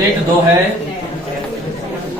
Unit 2 है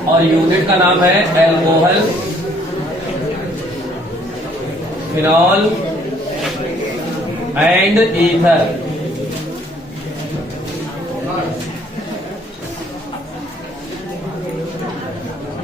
और unit का नाम है alcohol, phenol and ether.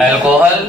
Alcohol,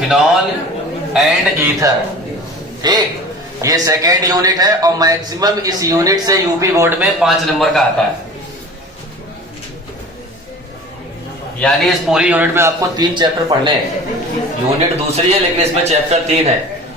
phenol and ether. ठीक, ये सेकेंड यूनिट है और मैक्सिमम इस यूनिट से यूपी बोर्ड में 5 नंबर का आता है। यानी इस पूरी यूनिट में आपको 3 चैप्टर पढ़ने हैं। यूनिट दूसरी है लेकिन इसमें चैप्टर 3 है।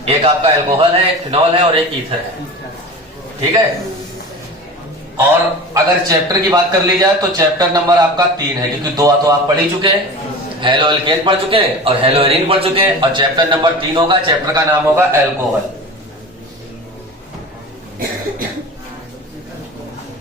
एक आपका एल्कोहल है, एक फिनॉल है और एक ईथर है। ठीक है, और अगर चैप्टर की बात कर ली जाए तो चैप्टर नंबर आपका 3 है, क्योंकि 2 तो आप पढ़ ही चुके हैं, हेलो एल्केन पढ़ चुके हैं और हेलो एरीन पढ़ चुके हैं, और चैप्टर नंबर 3 होगा, चैप्टर का नाम होगा एल्कोहल।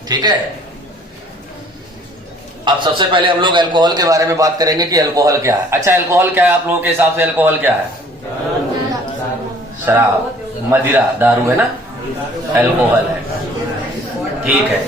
ठीक है, अब सबसे पहले हम लोग अल्कोहल के बारे में बात करेंगे कि अल्कोहल क्या है। अच्छा, अल्कोहल क्या है आप लोगों के हिसाब से? अल्कोहल क्या है? शराब, मदिरा, दारू है ना, अल्कोहल है। ठीक है,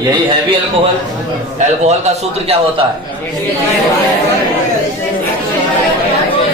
यही है भी अल्कोहल। अल्कोहल का सूत्र क्या होता है?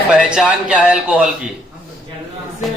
पहचान क्या है अल्कोहल की?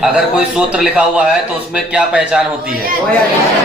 अगर कोई सूत्र लिखा हुआ है तो उसमें क्या पहचान होती है?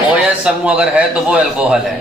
OH समूह अगर है तो वो अल्कोहल है,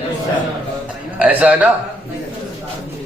ऐसा है ना।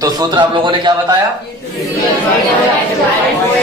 तो सूत्र आप लोगों ने क्या बताया?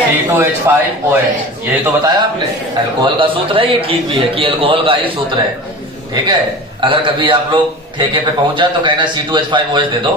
C2H5OH, यही तो बताया आपने। अल्कोहल का सूत्र है, ये ठीक भी है कि अल्कोहल का ही सूत्र है। ठीक है, अगर कभी आप लोग ठेके पे पहुंचा तो कहना C2H5OH दे दो।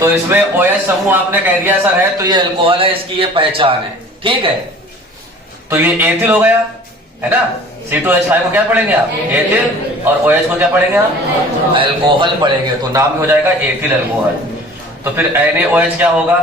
तो इसमें OH समूह आपने कह दिया सर है तो ये अल्कोहल है, इसकी ये पहचान है। ठीक है, तो ये एथिल हो गया, है ना। C2H5 को क्या पढ़ेंगे आप? एथिल, और OH को क्या पढ़ेंगे आप? अल्कोहल पढ़ेंगे, तो नाम हो जाएगा एथिल अल्कोहल। तो फिर NaOH क्या होगा?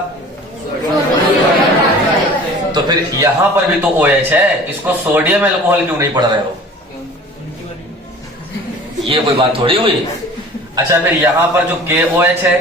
तो फिर यहां पर भी तो OH है, इसको सोडियम अल्कोहल क्यों नहीं पढ़ रहे हो? ये कोई बात थोड़ी हुई। अच्छा, फिर यहां पर जो KOH है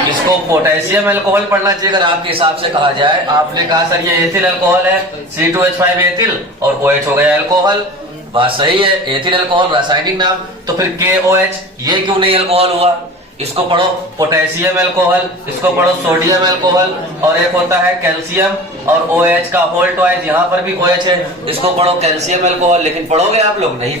इसको पोटेशियम अल्कोहल पढ़ना चाहिए अगर आपके हिसाब से कहा जाए। आपने कहा सर ये एथिल अल्कोहल है, C2H5 एथिल और OH हो गया अल्कोहल। बात सही है, एथिल अल्कोहल रासायनिक नाम। तो फिर KOH ये क्यों नहीं अल्कोहल हुआ? इसको पढ़ो पोटेशियम अल्कोहल, इसको पढ़ो सोडियम अल्कोहल, और एक होता है कैल्शियम और OH का होल ट्वाइस, यहाँ पर भी OH है, इसको पढ़ो कैल्शियम अल्कोहल। लेकिन पढ़ोगे आप लोग? नहीं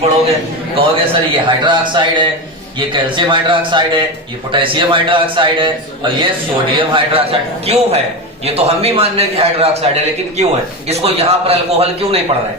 पढ़ोगे। कहोगे सर ये हाइड्रोक्साइड है, ये कैल्शियम हाइड्रोक्साइड है, ये पोटेशियम हाइड्रोक्साइड है और ये सोडियम हाइड्रोक्साइड। क्यों है? ये तो हम भी मान रहे हैं कि हाइड्रोक्साइड है, लेकिन क्यों है? इसको यहाँ पर अल्कोहल क्यों नहीं पढ़ रहे?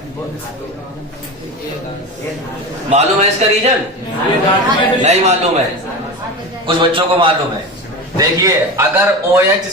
मालूम है इसका रीजन? नहीं मालूम है, कुछ बच्चों को मालूम है। देखिए, अगर OH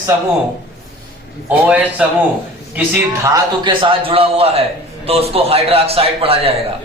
समूह किसी धातु के साथ जुड़ा हुआ है तो उसको हाइड्रोक्साइड पढ़ा जाएगा।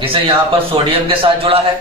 जैसे यहाँ पर सोडियम के साथ जुड़ा है,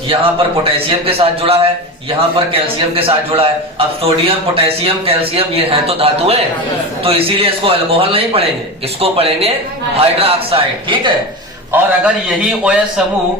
यहाँ पर पोटेशियम के साथ जुड़ा है, यहाँ पर कैल्शियम के साथ जुड़ा है। अब सोडियम, पोटेशियम, कैल्शियम ये है तो धातुएं, तो इसीलिए इसको अल्कोहल नहीं पढ़ेंगे, इसको पढ़ेंगे हाइड्रोक्साइड। ठीक है, और अगर यही OH समूह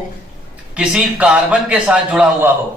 किसी कार्बन के साथ जुड़ा हुआ हो,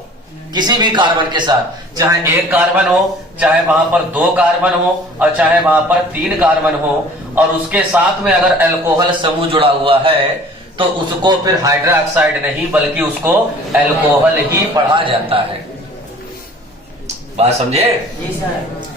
किसी भी कार्बन के साथ, चाहे 1 कार्बन हो, चाहे वहां पर 2 कार्बन हो और चाहे वहां पर 3 कार्बन हो, और उसके साथ में अगर अल्कोहल समूह जुड़ा हुआ है तो उसको फिर हाइड्रोक्साइड नहीं बल्कि उसको अल्कोहल ही पढ़ा जाता है। बात समझे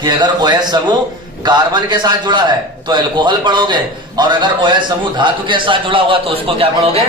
कि अगर OH समूह कार्बन के साथ जुड़ा है तो अल्कोहल पढ़ोगे, और अगर OH समूह धातु के साथ जुड़ा हुआ तो उसको क्या पढ़ोगे?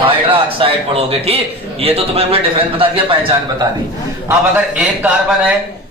हाइड्रोक्साइड पढ़ोगे। ठीक, ये तो तुम्हें हमने डिफरेंस बता दिया, पहचान बता दी। अब अगर 1 कार्बन है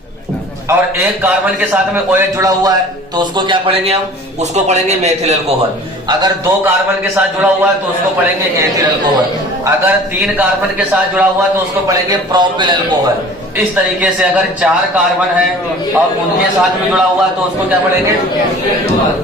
और 1 कार्बन के साथ में OH जुड़ा हुआ है तो उसको क्या पढ़ेंगे हम? उसको पढ़ेंगे मेथिल अल्कोहल। अगर 2 कार्बन के साथ जुड़ा हुआ है तो उसको पढ़ेंगे एथिल अल्कोहल। अगर 3 कार्बन के साथ जुड़ा हुआ है तो उसको पढ़ेंगे प्रोपिल अल्कोहल। इस तरीके से अगर 4 कार्बन है और उनके साथ में जुड़ा हुआ है तो उसको क्या पढ़ेंगे?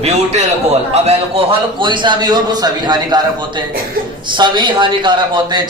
Butyl alcohol. अब अल्कोहल कोई सा भी हो वो सभी हानिकारक होते हैं, सभी हानिकारक होते हैं,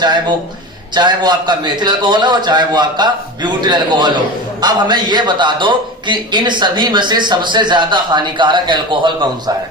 चाहे वो आपका मेथिल अल्कोहल हो, चाहे वो आपका ब्यूटिल अल्कोहल हो। अब हमें ये बता दो कि इन सभी में से सबसे ज्यादा हानिकारक अल्कोहल कौन सा है?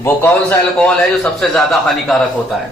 वो कौन सा अल्कोहल है जो सबसे ज्यादा हानिकारक होता है?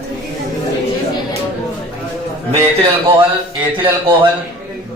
Methyl alcohol, ethyl alcohol,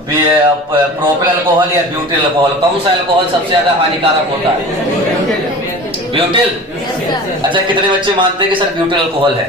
propyl alcohol या ब्यूटिल अल्कोहल, कौन सा अल्कोहल सबसे ज्यादा हानिकारक होता है? ब्यूटिल। अच्छा, कितने बच्चे मानते हैं कि सर ब्यूटिल अल्कोहल है?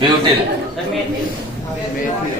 ब्यूटिल।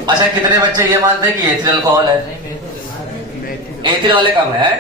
अच्छा, कितने बच्चे ये मानते हैं कि एथिल अल्कोहल है? एथिल वाले कम है,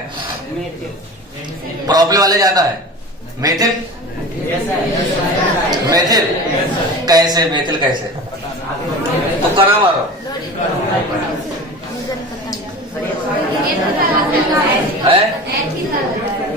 प्रोपिल वाले ज्यादा है। मेथिल, मेथिल कैसे? मेथिल कैसे? तो करा मारो।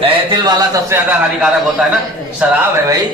एथिल वाला सबसे ज्यादा हानिकारक होता है ना। शराब है भाई,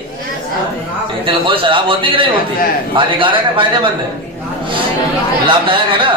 एथिल कोई शराब होती कि नहीं होती? हानिकारक है, फायदेमंद है, लाभदायक है ना।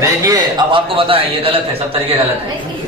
देखिए, अब आपको बताएं, ये गलत है, सब तरीके गलत है।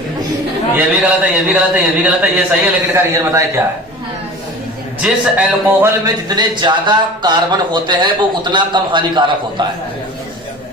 ये भी गलत है, ये भी गलत है, ये भी गलत है, ये सही है, लेकिन इसका रीजन बताएं क्या है। जिस अल्कोहल में जितने ज्यादा कार्बन होते हैं वो उतना कम हानिकारक होता है,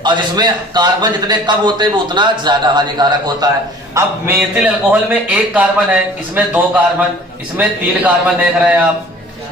और जिसमें कार्बन जितने कम होते हैं वो उतना ज्यादा हानिकारक होता है। अब मेथिल अल्कोहल में 1 कार्बन है, इसमें 2 कार्बन, इसमें 3 कार्बन देख रहे हैं आप,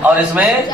और इसमें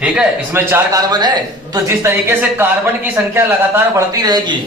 ठीक है, इसमें 4 कार्बन है। तो जिस तरीके से कार्बन की संख्या लगातार बढ़ती रहेगी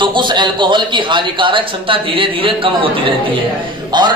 तो उस अल्कोहल की हानिकारक क्षमता धीरे धीरे कम होती रहती है, और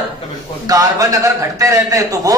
कार्बन अगर घटते रहते हैं तो वो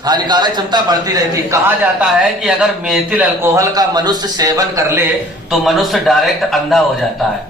हानिकारक क्षमता बढ़ती रहती है। कहा जाता है कि अगर मेथिल अल्कोहल का मनुष्य सेवन कर ले तो मनुष्य डायरेक्ट अंधा हो जाता है।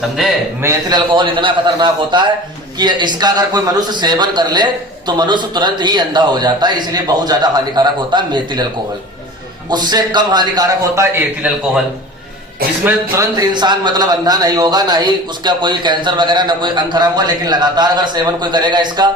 समझे? मेथिल अल्कोहल इतना खतरनाक होता है कि इसका अगर कोई मनुष्य सेवन कर ले तो मनुष्य तुरंत ही अंधा हो जाता है, इसलिए बहुत ज्यादा हानिकारक होता है मेथिल अल्कोहल। उससे कम हानिकारक होता है एथिल अल्कोहल, इसमें तुरंत इंसान मतलब अंधा नहीं होगा, ना ही उसका कोई कैंसर वगैरह, ना कोई अंग खराब होगा, लेकिन लगातार अगर सेवन कोई करेगा इसका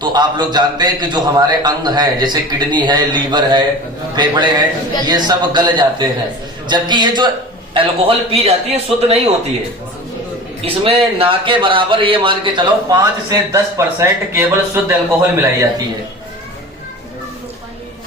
तो आप लोग जानते हैं कि जो हमारे अंग हैं, जैसे किडनी है, लीवर है, फेफड़े हैं, ये सब गल जाते हैं। जबकि ये जो अल्कोहल पी जाती है शुद्ध नहीं होती है, इसमें ना के बराबर ये मान के चलो 5 से 10% केवल शुद्ध अल्कोहल मिलाई जाती है।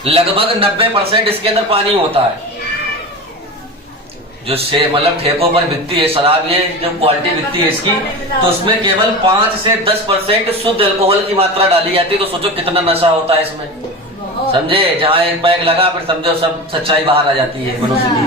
लगभग 90% इसके अंदर पानी होता है। जो मतलब ठेकों पर बिकती है शराब, ये जो क्वालिटी बिकती है इसकी, तो उसमें केवल 5 से 10% शुद्ध अल्कोहल की मात्रा डाली जाती है। तो सोचो कितना नशा होता है इसमें। समझे? जहाँ एक पैक लगा फिर समझो सब सच्चाई बाहर आ जाती है मनुष्य की,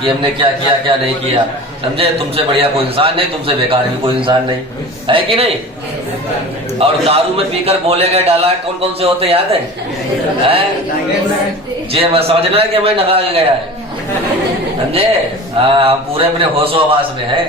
कि हमने क्या किया क्या नहीं किया। समझे? तुमसे बढ़िया कोई इंसान नहीं, तुमसे बेकार भी कोई इंसान नहीं, है कि नहीं? और दारू में पीकर बोलेंगे डाला कौन कौन से होते याद है? जे मैं समझना कि मैं नशा गया है। समझे? हाँ, पूरे अपने होशो आवास में है।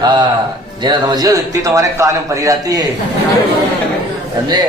हाँ, जेना समझियो इतनी तुम्हारे कान में पड़ी रहती है। समझे?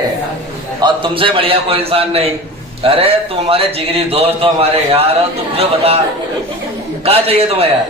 और तुमसे बढ़िया कोई इंसान नहीं। अरे तुम हमारे जिगरी दोस्त हो, हमारे यार हो, तुम जो बता क्या चाहिए तुम्हें यार।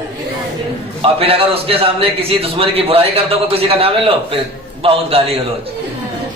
और फिर अगर उसके सामने किसी दुश्मन की बुराई कर दो, किसी का नाम ले लो, फिर बहुत गाली गलौज।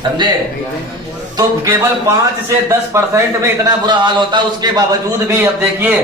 समझे? तो केवल 5 से 10% में इतना बुरा हाल होता है। उसके बावजूद भी अब देखिए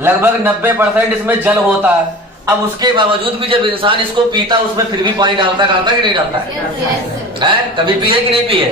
लगभग 90% इसमें जल होता है। अब उसके बावजूद भी जब इंसान इसको पीता उसमें फिर भी पानी डालता कि नहीं डालता है? कभी पिए कि नहीं पिए?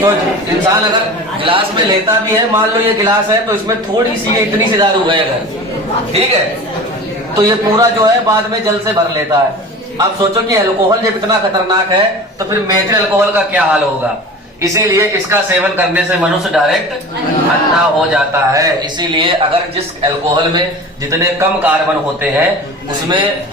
तो इंसान अगर गिलास में लेता भी है, मान लो ये गिलास है तो इसमें थोड़ी सी इतनी सी दारू है अगर, ठीक है, तो ये पूरा जो है बाद में जल से भर लेता है। अब सोचो कि अल्कोहल जब इतना खतरनाक है तो फिर मेथिल अल्कोहल का क्या हाल होगा। इसीलिए इसका सेवन करने से मनुष्य डायरेक्ट अंधा हो जाता है। इसीलिए अगर जिस अल्कोहल में जितने कम कार्बन होते हैं उसमें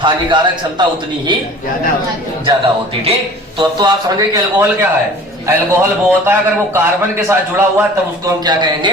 हानिकारक क्षमता उतनी ही ज्यादा होती। ठीक, तो अब तो आप समझे कि अल्कोहल क्या है। अल्कोहल वो होता है अगर वो कार्बन के साथ जुड़ा हुआ है तब उसको हम क्या कहेंगे?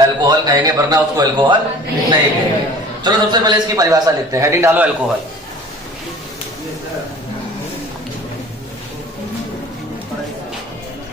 अल्कोहल कहेंगे, वरना उसको अल्कोहल नहीं कहेंगे। चलो सबसे पहले इसकी परिभाषा लिखते हैं। हेडिंग डालो अल्कोहल।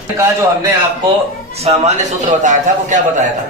का जो हमने आपको सामान्य सूत्र बताया था वो क्या बताया था?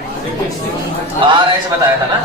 RH बताया था ना।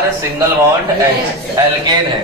R single bond H alkane है।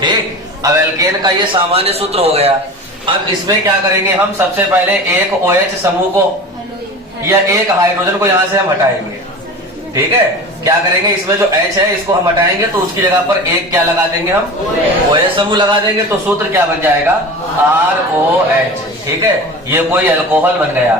ठीक, अब एल्केन का ये सामान्य सूत्र हो गया। अब इसमें क्या करेंगे हम? सबसे पहले एक OH समूह को या एक हाइड्रोजन को यहाँ से हम हटाएंगे। ठीक है, क्या करेंगे? इसमें जो H है इसको हम हटाएंगे तो उसकी जगह पर एक क्या लगा देंगे हम? OH समूह लगा देंगे। तो सूत्र क्या बन जाएगा? ROH। ठीक है, ये कोई अल्कोहल बन गया।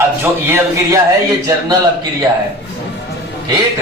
अब जो ये अभिक्रिया है ये जर्नल अभिक्रिया है। ठीक,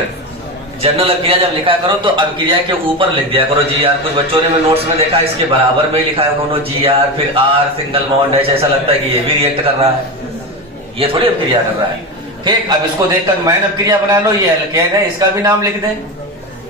जर्नल अभिक्रिया जब लिखा करो तो अभिक्रिया के ऊपर लिख दिया करो GR। कुछ बच्चों ने मैं नोट्स में देखा इसके बराबर में लिखा है दोनों GR, फिर R सिंगल बॉन्ड H। ऐसा लगता है कि ये भी रिएक्ट कर रहा है, ये थोड़ी अभिक्रिया कर रहा है। ठीक, अब इसको देखकर मैन अभिक्रिया बना लो। ये एल्केन है, इसका भी नाम लिख दे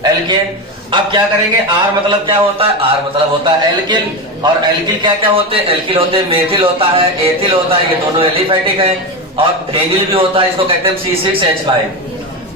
एल्केन। अब क्या करेंगे, आर मतलब क्या होता है, आर मतलब होता है एल्किल, और एल्किल क्या क्या होते हैं, एल्किल होते हैं मेथिल होता है, एथिल होता है, ये दोनों एलिफेटिक है, और फेनिल भी होता है, इसको कहते हैं C6H5।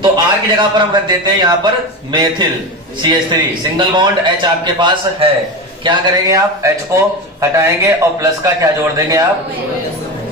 तो आर की जगह पर हम रख देते हैं यहाँ पर methyl CH3, single bond H आपके पास है, क्या करेंगे आप, H को हटाएंगे और प्लस का क्या जोड़ देंगे आप,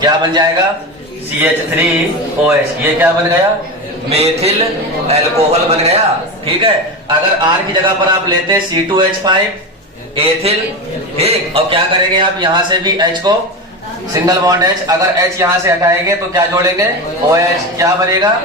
क्या बन जाएगा, CH3OH, ये क्या बन गया, मेथिल अल्कोहल बन गया। ठीक है, अगर R की जगह पर आप लेते C2H5 एथिल, ठीक, और क्या करेंगे आप, यहां से भी H को सिंगल बॉन्ड H, अगर H यहां से हटाएंगे तो क्या जोड़ेंगे, OH, क्या बनेगा,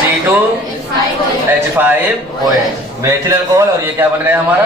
C2H5OH, मेथिल अल्कोहल, और ये क्या बन गया हमारा,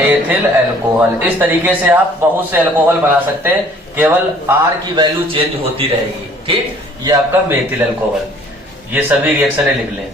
एथिल अल्कोहल। इस तरीके से आप बहुत से अल्कोहल बना सकते हैं, केवल R की वैल्यू चेंज होती रहेगी। ठीक, ये आपका मेथिल अल्कोहल। ये सभी रिएक्शनें लिख लें।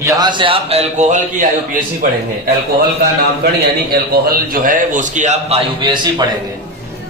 यहाँ से आप अल्कोहल की IUPAC पढ़ेंगे, अल्कोहल का नामकरण यानी अल्कोहल जो है वो उसकी आप IUPAC पढ़ेंगे।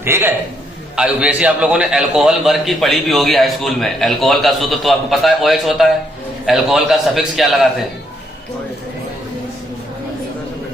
ठीक है, IUPAC आप लोगों ने अल्कोहल वर्ग की पढ़ी भी होगी हाई स्कूल में। अल्कोहल का सूत्र तो आपको पता है, OH होता है। अल्कोहल का सफिक्स क्या लगाते हैं,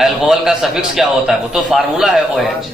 अल्कोहल का सफिक्स क्या होता है, वो तो फार्मूला है OH।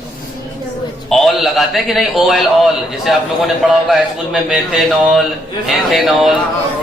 ऑल लगाते हैं कि नहीं, OL ऑल, जैसे आप लोगों ने पढ़ा होगा हाई स्कूल में, मेथेनॉल, एथेनॉल,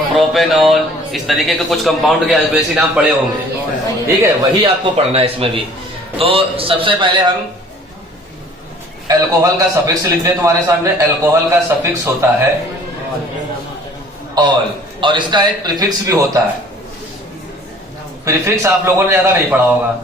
प्रोपेनॉल, इस तरीके के कुछ कंपाउंड के IUPAC नाम पढ़े होंगे। ठीक है, वही आपको पढ़ना है इसमें भी। तो सबसे पहले हम अल्कोहल का सफिक्स लिख दें तुम्हारे सामने। अल्कोहल का सफिक्स होता है ऑल, और इसका एक प्रीफिक्स भी होता है। प्रीफिक्स आप लोगों ने ज्यादा नहीं पढ़ा होगा,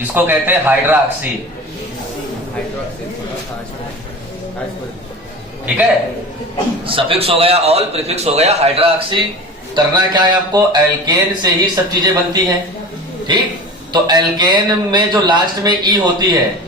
इसको कहते हैं हाइड्रोक्सी। ठीक है, सफिक्स हो गया ऑल, प्रीफिक्स हो गया हाइड्रोक्सी। करना क्या है आपको, एल्केन से ही सब चीजें बनती हैं। ठीक, तो एल्केन में जो लास्ट में ई होती है,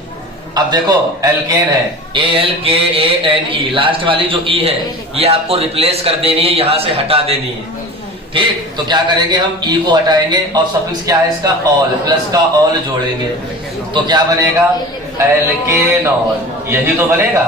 अब देखो एल्केन है ALKANE, लास्ट वाली जो ई है ये आपको रिप्लेस कर देनी है, यहां से हटा देनी है। ठीक, तो क्या करेंगे, हम ई को हटाएंगे और सफिक्स क्या है इसका, ऑल, प्लस का ऑल जोड़ेंगे, तो क्या बनेगा, एल्केनॉल, यही तो बनेगा।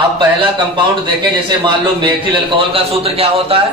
अब पहला कंपाउंड देखें, जैसे मान लो मेथिल अल्कोहल का सूत्र क्या होता है,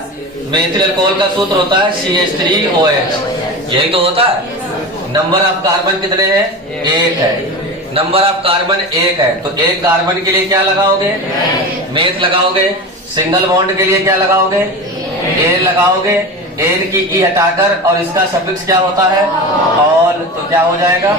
मेथिल अल्कोहल का सूत्र होता है CH3OH, यही तो होता है। नंबर ऑफ कार्बन कितने हैं, 1 है। नंबर ऑफ कार्बन 1 है, तो एक कार्बन के लिए क्या लगाओगे, मेथ लगाओगे। सिंगल बॉन्ड के लिए क्या लगाओगे, ए लगाओगे। एन की ई हटाकर और इसका सफिक्स क्या होता है, ऑल, तो क्या हो जाएगा,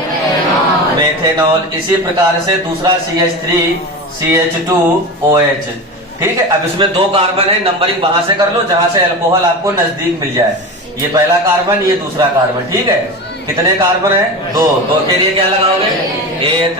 मेथेनॉल। इसी प्रकार से दूसरा CH3CH2OH। ठीक है, अब इसमें 2 कार्बन है, नंबरिंग वहां से कर लो जहां से अल्कोहल आपको नजदीक मिल जाए। ये पहला कार्बन, ये दूसरा कार्बन। ठीक है, कितने कार्बन है, 2। 2 के लिए क्या लगाओगे, एथ।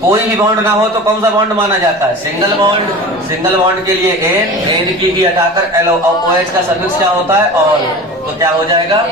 कोई भी बॉन्ड ना हो तो कौन सा बॉन्ड माना जाता है, सिंगल बॉन्ड। सिंगल बॉन्ड के लिए एन की ई हटाकर एल, और OH का सफिक्स क्या होता है, ऑल, तो क्या हो जाएगा,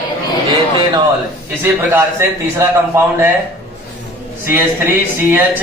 एथेनॉल। इसी प्रकार से तीसरा कंपाउंड है CH3CH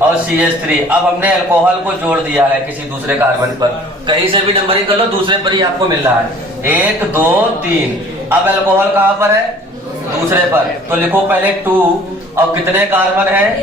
और CH3। अब हमने अल्कोहल को जोड़ दिया है किसी दूसरे कार्बन पर, कहीं से भी नंबरिंग कर लो, दूसरे पर ही आपको मिल रहा है, 1 2 3। अब अल्कोहल कहाँ पर है, दूसरे पर, तो लिखो पहले 2, और कितने कार्बन है,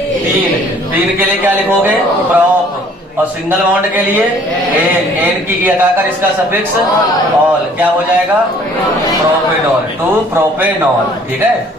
3 के लिए क्या लिखोगे, प्रोप, और सिंगल बॉन्ड के लिए एन की हटाकर इसका सफिक्स ऑल, क्या हो जाएगा, प्रोपेनॉल, 2 प्रोपेनॉल। ठीक है,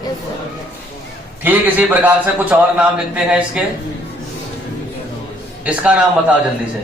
ठीक इसी प्रकार से कुछ और नाम लिखते हैं इसके। इसका नाम बताओ जल्दी से।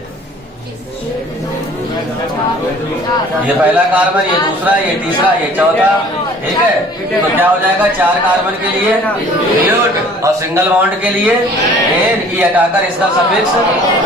ये पहला कार्बन, ये दूसरा, ये तीसरा, ये चौथा। ठीक है, तो क्या हो जाएगा, 4 कार्बन के लिए ब्यूट, और सिंगल बॉन्ड के लिए एन की हटाकर इसका सफिक्स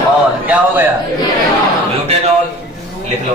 ऑल, क्या हो गया, ब्यूटेनॉल। लिख लो।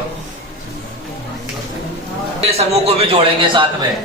ये समूह को भी जोड़ेंगे साथ में।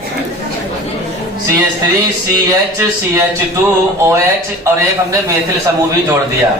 CH3 CH CH2 OH और एक हमने मेथिल समूह भी जोड़ दिया।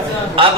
अब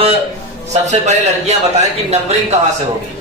सबसे पहले लड़कियां बताएं कि नंबरिंग कहां से होगी,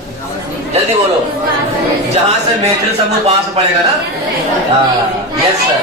जल्दी बोलो। जहां से मेथिल समूह पास पड़ेगा ना। यस सर,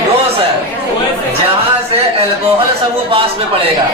नो सर, जहां से एल्कोहल समूह पास में पड़ेगा।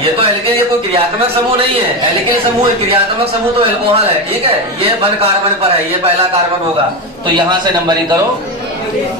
ये तो एल्केन, ये कोई क्रियात्मक समूह नहीं है, एल्केन समूह है, क्रियात्मक समूह तो एल्कोहल है, ठीक है। ये 1 कार्बन पर है, ये पहला कार्बन होगा, तो यहां से नंबरिंग करो।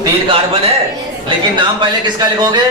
3 कार्बन है, लेकिन नाम पहले किसका लिखोगे?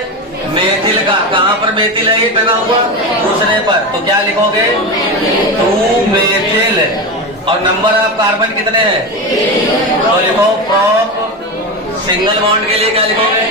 मेथिल का। कहां पर मेथिल है? ये टना हुआ दूसरे पर, तो क्या लिखोगे? 2 मेथिल। और नंबर ऑफ कार्बन कितने हैं? तो लिखो प्रोप। सिंगल बॉन्ड के लिए क्या लिखोगे?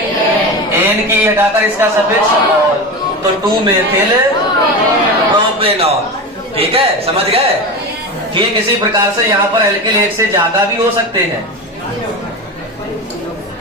एन की हटाकर इसका सफिक्स ऑल, तो 2 मेथिल प्रोपेनॉल। ठीक है, समझ गए? ठीक इसी प्रकार से यहाँ पर एल्किल एक से ज्यादा भी हो सकते हैं।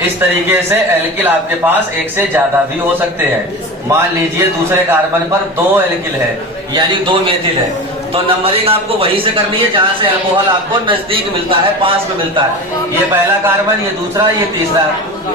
इस तरीके से एल्किल आपके पास एक से ज्यादा भी हो सकते हैं। मान लीजिए दूसरे कार्बन पर 2 एल्किल है, यानी 2 मेथिल है, तो नंबरिंग आपको वहीं से करनी है जहां से अल्कोहल आपको नजदीक मिलता है, पास में मिलता है। ये पहला कार्बन, ये दूसरा, ये तीसरा।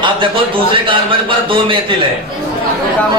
अब देखो दूसरे कार्बन पर 2 मेथिल है।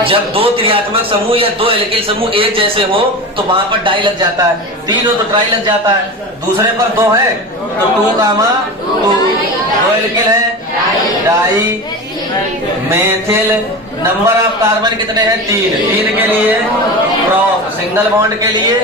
जब 2 क्रियात्मक समूह या 2 एल्किल समूह एक जैसे हो तो वहां पर डाई लग जाता है, 3 हो तो ट्राई लग जाता है। दूसरे पर 2 है तो 2, 2 एल्किल है, dimethyl. Number of carbon कितने हैं? 3 के लिए प्रोप, सिंगल बॉन्ड के लिए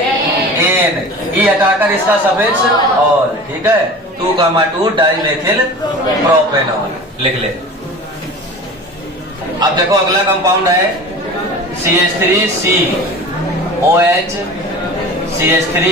एन, ई हटाकर इसका सफिक्स ऑल। ठीक है, 2, 2 डाई मेथिल प्रोपेनॉल लिख ले। अब देखो अगला कंपाउंड है CH3 C OH CH3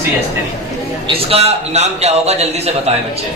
CH3। इसका नाम क्या होगा, जल्दी से बताएं बच्चे।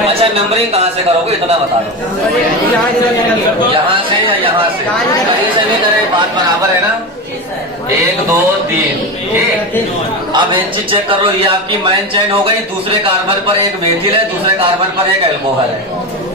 अच्छा, नंबरिंग कहाँ से करोगे इतना बता दो। यहाँ से या यहाँ से? कहीं से भी करें, बात बराबर है ना। 1 2 3, ठीक। अब एक चीज चेक कर लो, ये आपकी मेन चेन हो गई। दूसरे कार्बन पर एक मेथिल है, दूसरे कार्बन पर एक एल्कोहल है,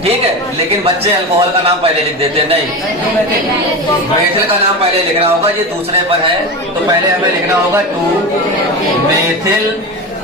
ठीक है। लेकिन बच्चे एल्कोहल का नाम पहले लिख देते हैं, नहीं, मेथिल का नाम पहले लिखना होगा। ये दूसरे पर है तो पहले हमें लिखना होगा 2 मेथिल,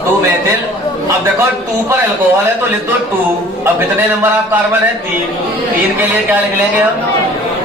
2 मेथिल। अब देखो 2 पर एल्कोहल है तो लिख दो 2। अब कितने नंबर ऑफ कार्बन है? 3 के लिए क्या लिख लेंगे हम?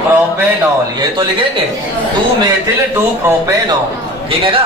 प्रोपेनॉल। ये तो लिखेंगे 2 मेथिल 2 प्रोपेनॉल, ठीक है ना।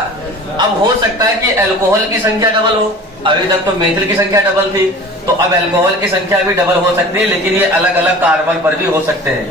अब हो सकता है कि एल्कोहल की संख्या डबल हो, अभी तक तो मेथिल की संख्या डबल थी, तो अब एल्कोहल की संख्या भी डबल हो सकती है, लेकिन ये अलग अलग कार्बन पर भी हो सकते हैं।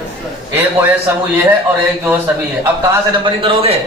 एक OH समूह ये है और एक जो सभी है। अब कहां से नंबरिंग करोगे?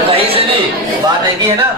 कहीं से भी, बात एक ही है ना,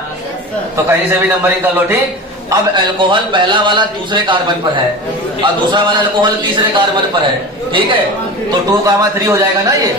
तो कहीं से भी नंबरिंग कर लो, ठीक। अब एल्कोहल पहला वाला दूसरे कार्बन पर है और दूसरा वाला एल्कोहल तीसरे कार्बन पर है, ठीक है। तो 2, 3 हो जाएगा ना। ये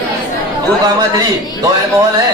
2, 3 2 एल्कोहल है,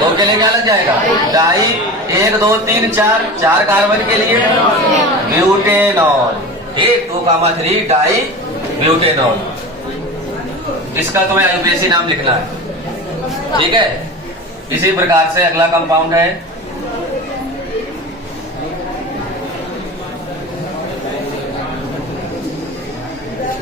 2 के लिए क्या लग जाएगा? डाई। 1 2 3 4 कार्बन के लिए ब्यूटेनॉल, ठीक। 2, 3 डाई ब्यूटेनॉल। इसका तुम्हें IUPAC नाम लिखना है, ठीक है। इसी प्रकार से अगला कंपाउंड है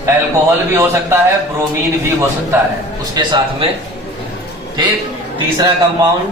एल्कोहल भी हो सकता है, ब्रोमीन भी हो सकता है उसके साथ में, ठीक। तीसरा कंपाउंड,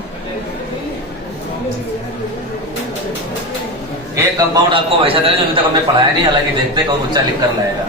एक कंपाउंड आपको वैसा करें जो अभी तक हमने पढ़ाया नहीं, हालांकि देखते कौन बच्चा लिख कर लाएगा।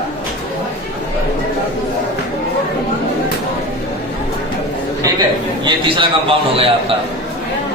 ठीक है, ये तीसरा कंपाउंड हो गया आपका,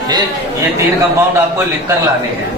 ठीक। ये 3 कंपाउंड आपको लिख कर लाने हैं,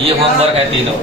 ये होमवर्क है तीनों।